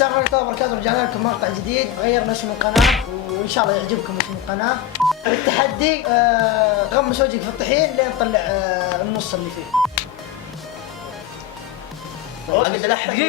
السلام عليكم ورحمة الله وبركاته. رجعنا لكم مقطع جديد، غيرنا اسم القناة وإن شاء الله يعجبكم اسم القناة. التحدي غمس وجهك في الطحين لين تطلع النص اللي فيه.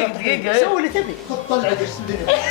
دقيقة سوي اللي تبي. خذ طلع قرش الدنيا.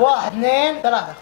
1 2 3.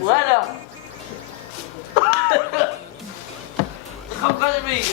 ولا خف قلبي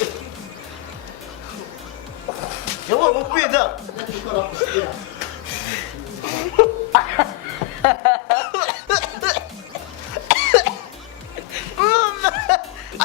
يلا مو بيدا.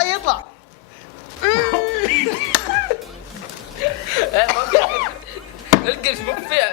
يطلع. القرش مقفيع.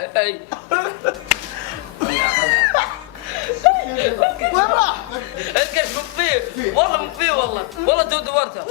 وين راح؟ القرش مقفيع والله مقفيع والله دورته.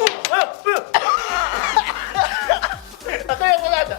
اخي طلعت.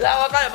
لا بطايا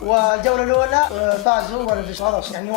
والجولة الأولى فازوا ولا فيش خلاص يعني 1-0.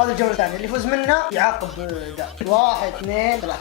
هذه الجولة الثانية اللي يفوز منا يعاقب ده. 1 2 3.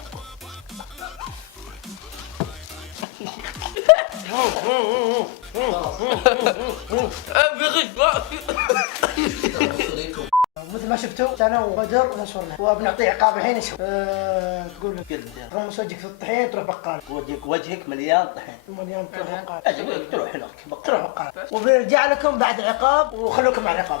مثل ما شفتوا انا وبدر ونصرنا وبنعطيه عقاب الحين. ايش تقول لك غمس وجهك في الطحين تروح بقال. وجهك مليان طحين. مليان تروح بقال. اجل تروح هناك تروح بقال. وبنرجع لكم بعد العقاب وخلوكم مع العقاب.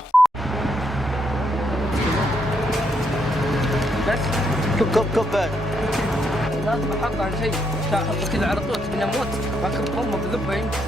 بس كب بعد. لازم احط على شيء احط كذا على طول تبي اموت اكل امه بذبه يمكن.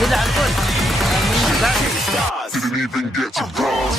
كذا على طول. Didn't even get to bronze.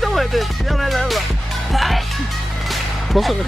سويت يلا يلا وصل.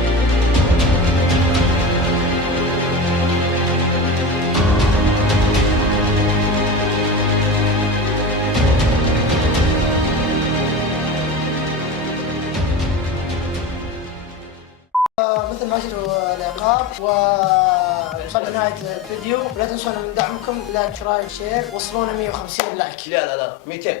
مثل ما شفتوا العقاب ووصلنا نهاية الفيديو. ولا تنسونا من دعمكم لايك شرايك شير. وصلونا 150 لايك. لا 200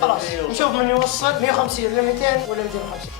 خلاص نشوف من يوصل 150 ولا 200 ولا 250.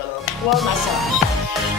ومع السلامة.